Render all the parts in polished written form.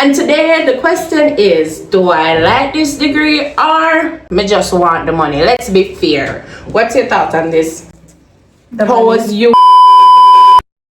And today the question is, do I like this degree or me just want the money? Let's be fair. What's your thought on this? How was you?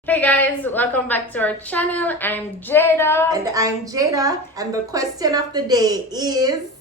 Hey guys, welcome back to our channel. I'm Jada. And I'm Jada. And the question of the day is,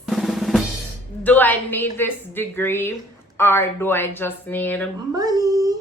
do I need this degree or do I just need money?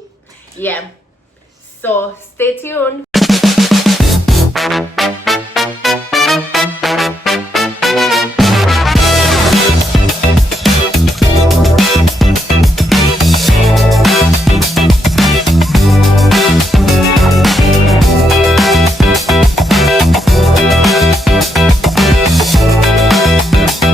Yeah. So stay tuned.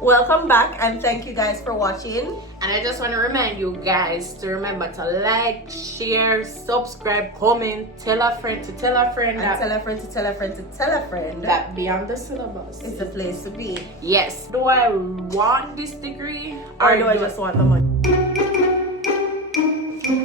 Welcome back and thank you guys for watching. And I just want to remind you guys to remember to like, share, subscribe, comment, tell a friend to tell a friend, And tell a friend to tell a friend to tell a friend that Beyond the Syllabus is the place to be. Yes. Do I want this degree Or do I just want the money?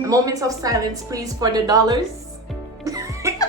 Moments of silence, please, for the dollars.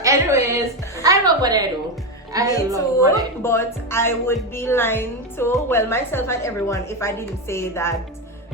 Anyways, I love what I do. Me too, but I would be lying to, well, myself and everyone if I didn't say that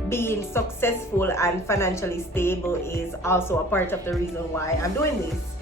being successful and financially stable is also a part of the reason why I'm doing this.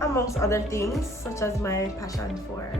Amongst other things, such as my passion for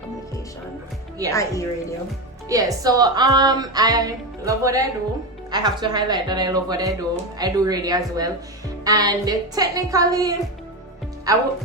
communication, i.e. radio. Yeah, so I love what I do. I have to highlight that I love what I do. I do radio as well. And technically,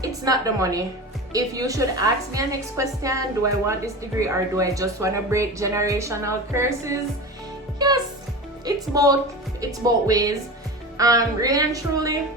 it's not the money. If you should ask me a next question, do I want this degree or do I just want to break generational curses? Yes, it's both ways. Really and truly,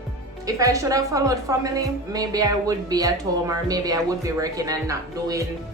if I should have followed family, maybe I would be at home or maybe I would be working and not doing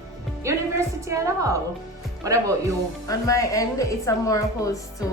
university at all. What about you? On my end, it's more opposed to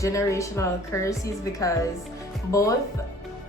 generational curses because both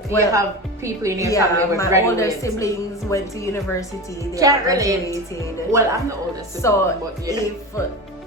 you have people in your family who my graduate. older siblings went to university. They Can't graduated. Well, I'm the oldest. So but yeah.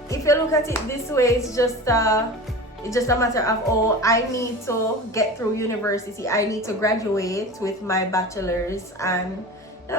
if you look at it this way, it's just a matter of, oh, I need to get through university. I need to graduate with my bachelor's and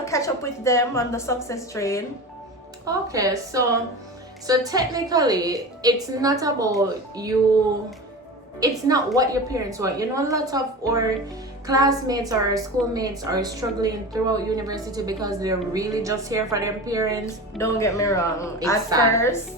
catch up with them on the success train. Okay, so technically, it's not about you. It's not what your parents want. You know, a lot of our classmates or schoolmates are struggling throughout university because they're really just here for their parents. Don't get me wrong. Exactly.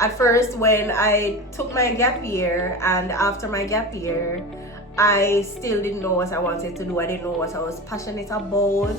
At first, when I took my gap year and after my gap year, I still didn't know what I wanted to do. I didn't know what I was passionate about.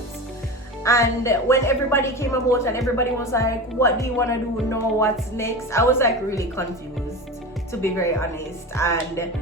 And when everybody came about and everybody was like, what do you want to do now? What's next? I was like really confused, to be very honest. And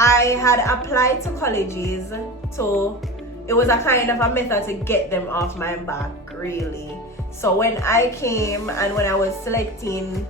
I had applied to colleges, so it was a kind of a method to get them off my back, really. So when I came and when I was selecting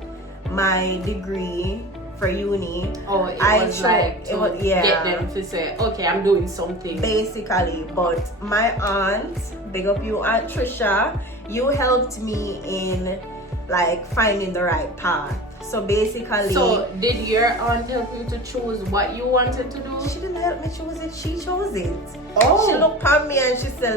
my degree for uni, get them to say, okay, I'm doing something. Basically, but my aunt, big up you, Aunt Trisha, you helped me in like finding the right path. So basically, did your aunt help you to choose what you wanted to do? She didn't help me choose it. She chose it. Oh. She looked at me and she said,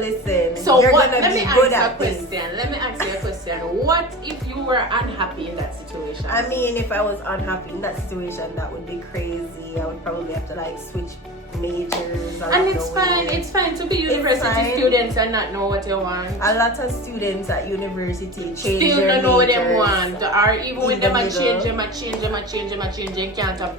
"Listen, so you're let gonna me be ask good you a at this." question. Let me ask you a question. What if you were unhappy in that situation? I mean, if I was unhappy in that situation, that would be crazy. I would probably have to like switch majors. And it's fine. It's fine to be university students and not know what you want. A lot of students at university change still their don't know what they majors want. Or even when them change, middle. they can't have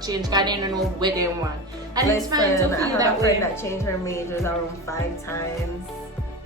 change because they don't know what they want. And Listen, it's fine to I feel have that a friend way. that changed her majors around 5 times.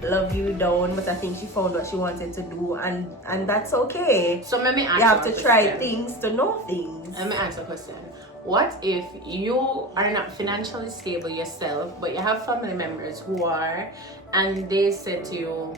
Love you down, but I think she found what she wanted to do, and that's okay. So let me ask you have to question. try things to know things. Let me ask a question. What if you are not financially stable yourself, but you have family members who are, and they say to you,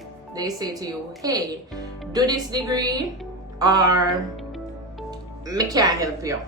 hey, do this degree or me can't help you.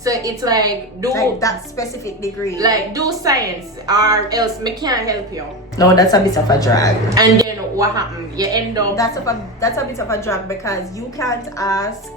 So it's like do like that specific degree. like do science or else me can't help you. No, that's a bit of a drag. And then what happened? You end up That's a bit of a drag because you can't ask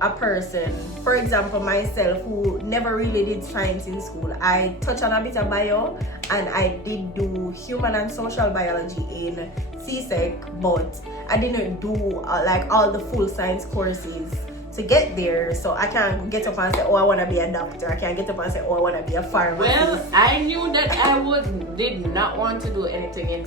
a person, for example myself, who never really did science in school. I touched on a bit of bio and I did do human and social biology in CSEC, but I didn't do like all the full science courses to get there. So I can't get up and say, oh, I want to be a doctor. I can't get up and say, oh, I want to be a pharmacist. well, I knew that I did not want to do anything in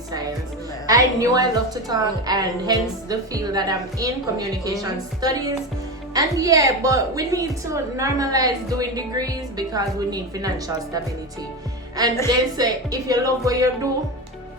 science. I knew I love to talk, and hence the field that I'm in, communication studies. And yeah, but we need to normalize doing degrees because we need financial stability. And then say, if you love what you do,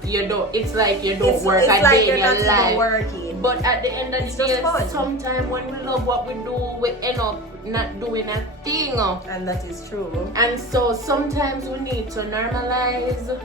you don't. It's like you don't work a like day in you're your not life. even working. But at the end of It's the just day, fun. sometimes when we love what we do, we end up not doing a thing. And that is true. And so sometimes we need to normalize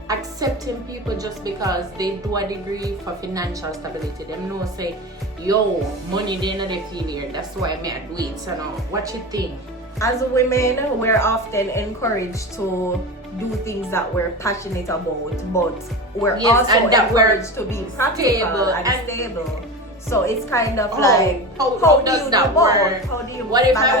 accepting people just because they do a degree for financial stability. Them know say, yo, money they not a failure. That's why I may do it. So now, what you think? As women, we're often encouraged to do things that we're passionate about, but we're Yes, also and that we're encouraged to be practical stable and stable. So it's kind of Oh, like, how do does you that do both? work? How do you What if I balance?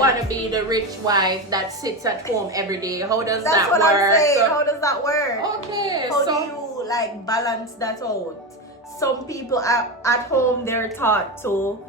want to be the rich wife that sits at home every day? How does That's that what work? I'm saying. How does that work? Okay, How so do you like balance that out? Some people at home, they're taught to,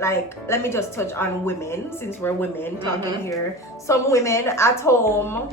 like, let me just touch on women since we're women talking here. Some women at home,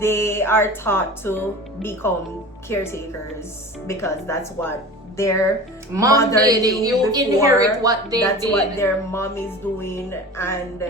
they are taught to become caretakers because that's what their Mom mother did it. knew You before. inherit what they That's did. what their mom is doing, and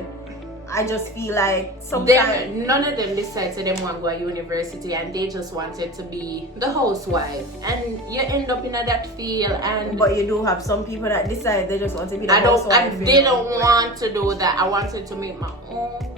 I just feel like sometimes none of them decided they want to go to university and they just wanted to be the housewife, and you end up in that field. And but you do have some people that decide they just want to be the I housewife, you didn't know. want to do that. I wanted to make my own.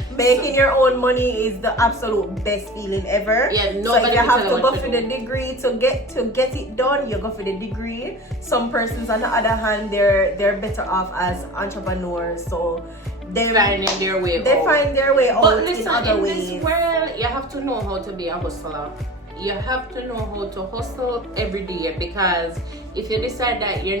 Making your own money is the absolute best feeling ever. Yeah, So if nobody you can have tell to you go what for to the do. degree to get it done, you go for the degree. Some persons on the other hand, they're better off as entrepreneurs, so they Finding their way out. find their way But out in listen, other in ways. this world, you have to know how to be a hustler. You have to know how to hustle every day, because if you decide that you're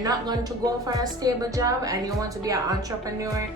not going to go for a stable job and you want to be an entrepreneur,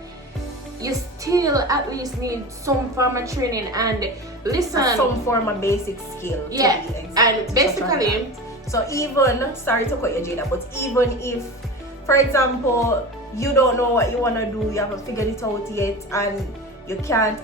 you still at least need some form of training. And listen, Some form of basic skill. to yeah, be exact, and to basically, So even, sorry to cut you, Jada, but even if, for example, you don't know what you want to do, you haven't figured it out yet, and you can't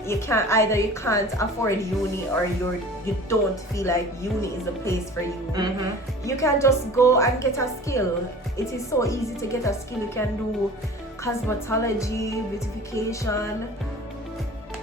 afford uni, or you don't feel like uni is the place for you, you can just go and get a skill. It is so easy to get a skill. You can do cosmetology, beautification.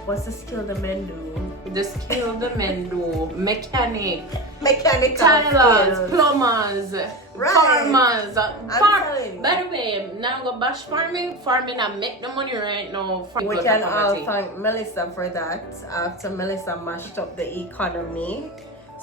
What's the skill the men do? the skill the men do, Mechanical tailors, skills. plumbers, Right. farmers. telling you. By the way, now go bash farming. Farming and make the money right now. We can all thank Melissa for that. After Melissa mashed up the economy,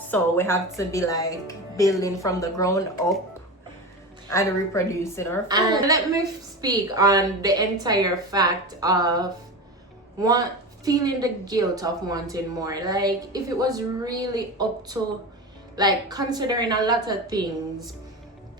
so we have to be like building from the ground up and reproducing our food. And let me speak on the entire fact of feeling the guilt of wanting more. Like, if it was really up to, like, considering a lot of things,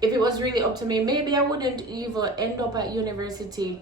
if it was really up to me, maybe I wouldn't even end up at university.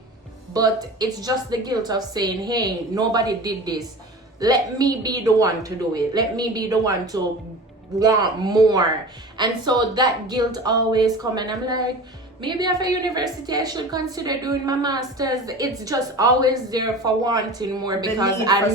But it's just the guilt of saying, hey, nobody did this. Let me be the one to do it. Let me be the one to want more. And so that guilt always comes, and I'm like, maybe after university I should consider doing my master's. It's just always there for wanting more, because I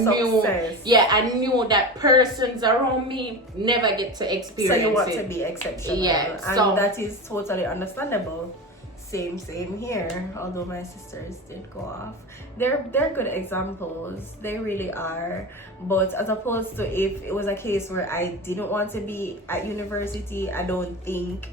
knew that persons around me never get to experience So you want it. to be exceptional. Yeah, And so that is totally understandable. Same here. Although my sisters did go off. They're good examples. They really are. But as opposed to if it was a case where I didn't want to be at university, I don't think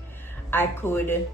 I could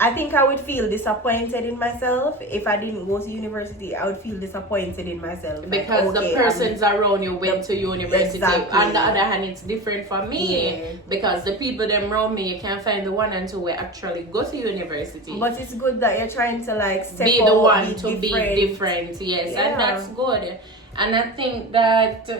I think I would feel disappointed in myself if I didn't go to university. I would feel disappointed in myself because like, okay, the persons around you went to university. Exactly. On the other hand, it's different for me because the people them around me, you can't find the one and two who actually go to university. But it's good that you're trying to like step be the out, one to be different. Yes, and that's good. And I think that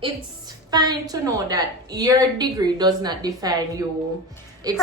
it's fine to know that your degree does not define you. It's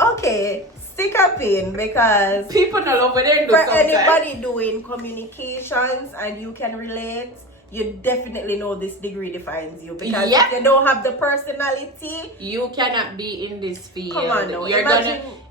okay. Stick a pin, because people don't love what they do. For sometimes. anybody doing communications and you can relate, you definitely know this degrry defines you, because if you don't have the personality, you cannot be in this field. Come on now. You're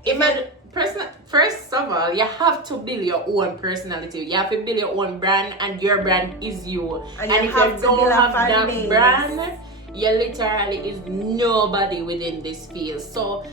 imagine first of all, you have to build your own personality. You have to build your own brand, and your brand is you. And if you don't have that brand, you literally is nobody within this field. So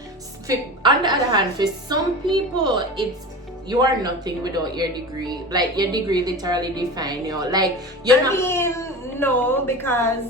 on the other hand, for some people, it's you are nothing without your degree. Like your degree literally define you. Like no, because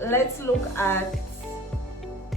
let's look at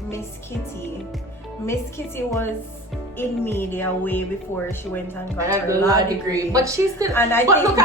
Miss Kitty. Miss Kitty was in media way before she went and got her law degree. But she's still, and I think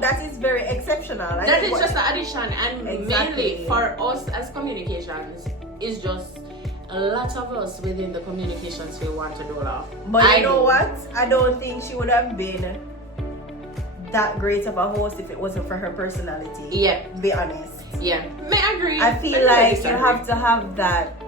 that is very exceptional. That is just an addition, and mainly for us as communications, is just a lot of us within the communications field want to do law. But you know what? I don't think she would have been that great of a host if it wasn't for her personality. Yeah. Be honest. Yeah. I agree. I feel like you have to have that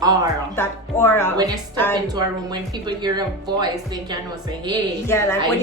aura. That aura. When you step into a room, when people hear a voice, they can say, "Hey." Yeah, like when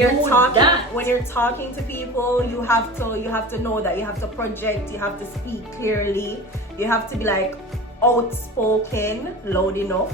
you're talking to people, you have to know that you have to project, you have to speak clearly, you have to be like outspoken, loud enough,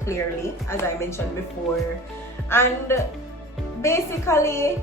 clearly, as I mentioned before, and basically.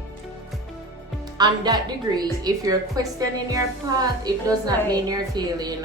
On that degree, if you're questioning your path, it does not mean you're failing.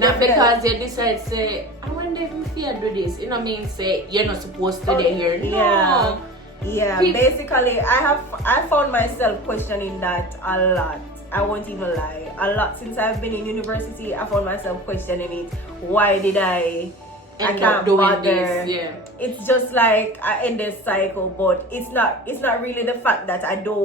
Not because you decide to say, I wonder if I do this. You know what I mean? Say you're not supposed to be here. No. Yeah. Basically, I found myself questioning that a lot. I won't even lie. A lot since I've been in university, I found myself questioning it. Why did I can't bother. This, yeah. It's just like I end this cycle, but it's not really the fact that I don't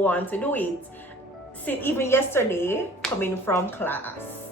want to do it. See, even yesterday, coming from class,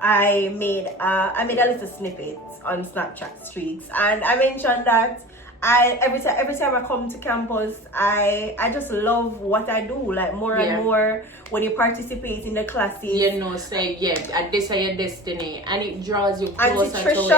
I made a little snippet on Snapchat streaks, and I mentioned that every time I come to campus, I just love what I do, like more and more when you participate in the classes. This is your destiny, and it draws you closer to it.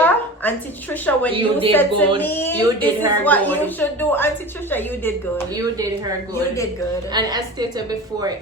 Auntie Trisha, when you said to me, this is what you should do, Auntie Trisha, you did good. You did her good. You did good. And as stated before,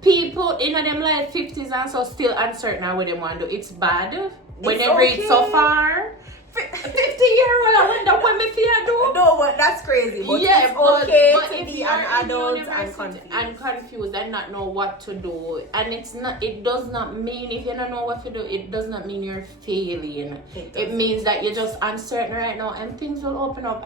people in them like 50s and so still uncertain on what they want to do. It's bad when they reach so far. 50-year-old, I wonder what me feel do. No, but that's crazy. But it's okay to be an adult and confused and not know what to do. And it does not mean, if you don't know what to do, it does not mean you're failing. It means that you're just uncertain right now, and things will open up,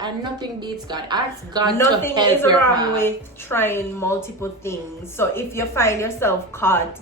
and nothing beats God. Ask God to help you. Nothing is wrong with trying multiple things. So if you find yourself caught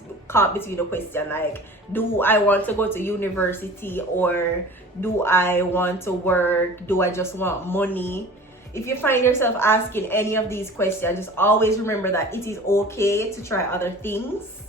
between the question like, do I want to go to university, or do I want to work? Do I just want money? If you find yourself asking any of these questions, just always remember that it is okay to try other things.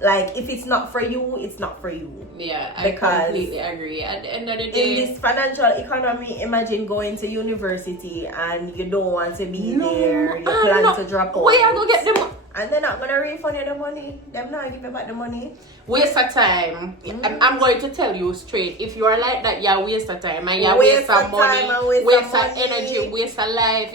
Like, if it's not for you, it's not for you. Yeah, I completely agree. At the end of the day, in this financial economy, imagine going to university and you don't want to be there. You plan to drop out. Where you go get them? And they're not gonna refund you the money. They're not give you back the money. Waste of time. I'm going to tell you straight. If you are like that, you waste of time and you waste of money, waste of energy, waste of life.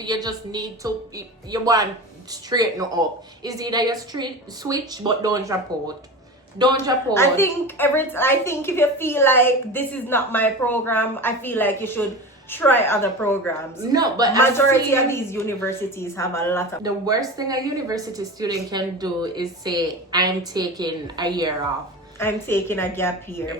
You just need to. You want straighten up. It's either you switch, but don't drop out. Don't drop out. I think if you feel like this is not my program, I feel like you should try other programs. No, but majority of these universities have a lot of. The worst thing a university student can do is say, I'm taking a year off. I'm taking a gap year,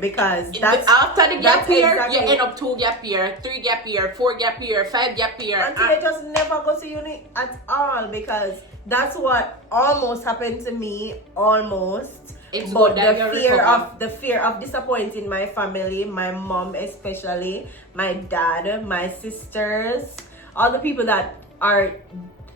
because that's after the gap year, you end up 2 gap year, 3 gap year, 4 gap year, 5 gap year. Until I just never go to uni at all, because that's what almost happened to me. Almost. It's but the fear of disappointing my family, my mom especially, my dad, my sisters, all the people that are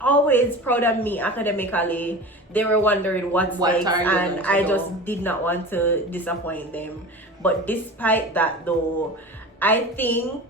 always proud of me academically. They were wondering what's What next, are you and going to I do? just did not want to disappoint them. But despite that, though, I think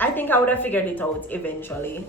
I would have figured it out eventually.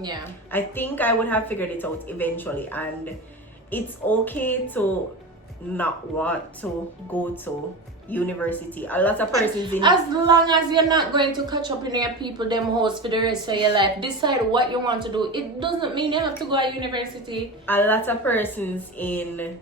Yeah. I think I would have figured it out eventually, and it's okay to not want to go to university. A lot of persons in As long as you're not going to catch up in your people them house for the rest of your life, decide what you want to do. It doesn't mean you have to go to university. a lot of persons in,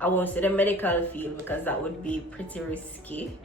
I won't say the medical field because that would be pretty risky.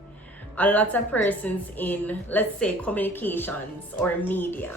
A lot of persons in, let's say, communications or media.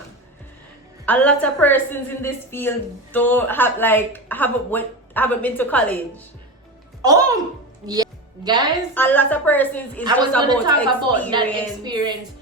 A lot of persons in this field don't have haven't been to college. Oh, yeah, guys. A lot of persons is I was just going to about talk about that experience. experience.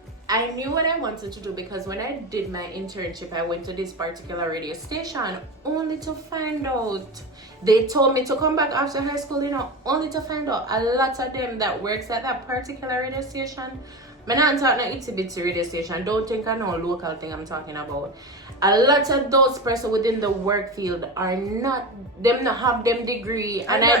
I knew what I wanted to do because when I did my internship, I went to this particular radio station only to find out. They told me to come back after high school, only to find out a lot of them that works at that particular radio station. I'm not talking about itty bitty radio station. Don't think I know a local thing I'm talking about. A lot of those persons within the work field are not have them degree, and I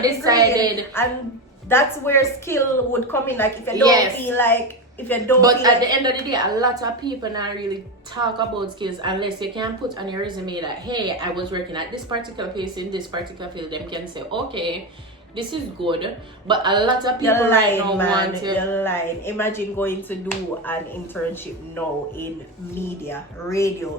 decided, and that's where skill would come in. Like if you don't Yes. feel like, if you don't but feel at like, the end of the day, a lot of people not really talk about skills unless you can put on your resume that, hey, I was working at this particular place in this particular field. Them can say, okay, this is good. But a lot of people right now want to. You're lying. Imagine going to do an internship now in media, radio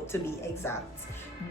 to be exact.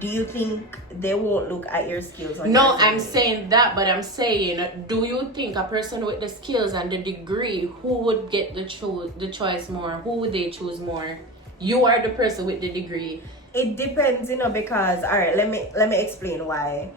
Do you think they won't look at your skills? No, I'm saying that, but I'm saying, do you think a person with the skills and the degree, who would get the choice more? Who would they choose more? You are the person with the degree. It depends, because all right, let me explain why.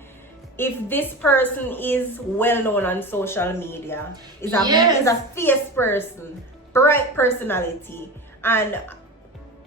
If this person is well known on social media, is a fierce person, bright personality, and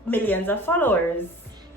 millions of followers.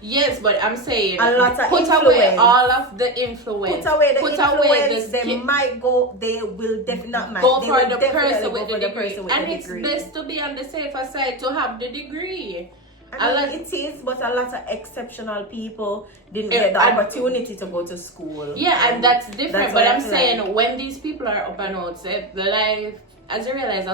Yes, but I'm saying, A lot of put influence. away all of the influence. Put away the influence. the They skill. might go. They will definitely Go they for will the definitely person go with for the degree. And it's degree. best to be on the safer side to have the degree. I mean, it is, but a lot of exceptional people didn't get the opportunity to go to school. Yeah, and that's different. That's But what I'm I feel saying, like. when these people are up and out, the life, as you realize, a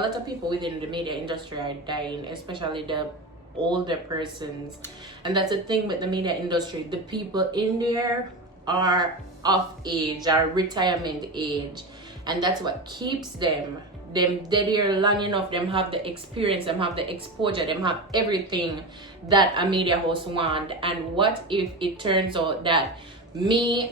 lot of people within the media industry are dying, especially the older persons. And that's the thing with the media industry. The people in there are of age, are retirement age. And that's what keeps them they're there long enough. Them have the experience, them have the exposure, them have everything that a media host want. And what if it turns out that me,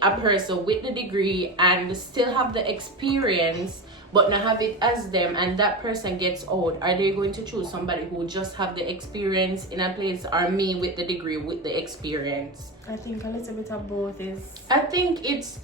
a person with the degree and still have the experience but not have it as them, and that person gets out? Are they going to choose somebody who just have the experience in a place, or me with the degree with the experience? I think a little bit of both is. I think it's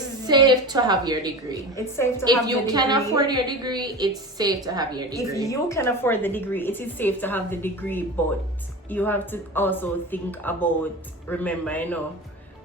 safe to have your degree. It's safe to If have you the degree. can afford your degree, it's safe to have your degree. If you can afford the degree, it is safe to have the degree, but you have to also think about, remember,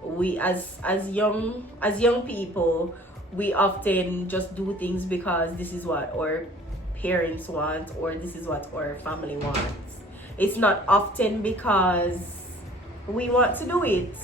we as young people, we often just do things because this is what our parents want, or this is what our family wants. It's not often because we want to do it.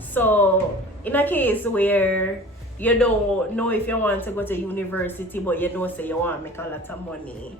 So in a case where you don't know if you want to go to university, but you don't say you want to make a lot of money,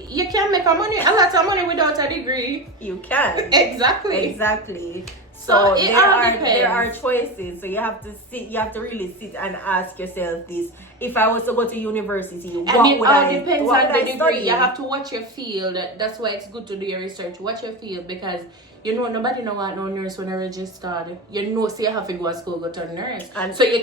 you can make a lot of money without a degree. you can. Exactly. So it there all are depends. choices. So you have to really sit and ask yourself this: if I was to go to university, And what it would all I depends what on would the I degree. study? You have to watch your field. That's why it's good to do your research. Watch your field, because nobody know what no nurse when I registered. So you have to go to school, go to a nurse. And- so you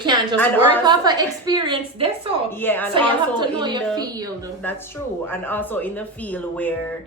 can't just and work also- off of experience. That's all. Yeah, and so you have also to know in your the- field. That's true. And also in the field where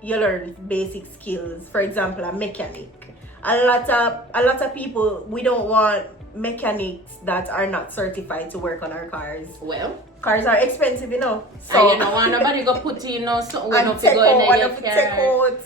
you learn basic skills. For example, a mechanic. A lot of people, we don't want mechanics that are not certified to work on our cars. Well, Cars are expensive, so So and you don't want nobody go put in something when and up take go out, in your take car. out.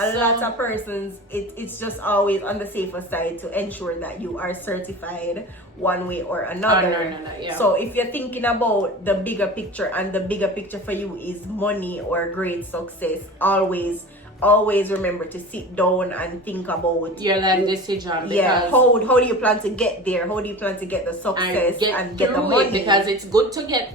A lot of persons, it's just always on the safer side to ensure that you are certified one way or another. No, yeah. So if you're thinking about the bigger picture, and the bigger picture for you is money or great success, always always remember to sit down and think about your life decision. Yeah, how do you plan to get there? How do you plan to get the success and get the money? Because it's good to get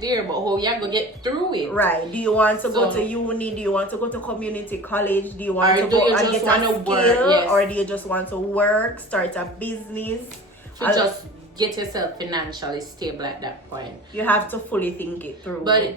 there, but how you gonna get through it? Right. Do you want to go to uni? Do you want to go to community college? Do you want to go and get a skill? Or do you just want to work, start a business? Just get yourself financially stable at that point. You have to fully think it through. But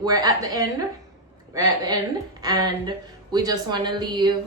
we're at the end. We're at the end, and we just want to leave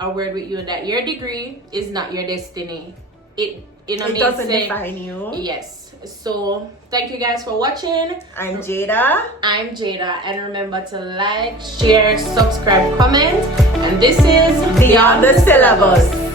a word with you that your degree is not your destiny. It doesn't define you. Yes. So thank you guys for watching. I'm Jada. And remember to like, share, subscribe, comment. And this is Beyond the Syllabus.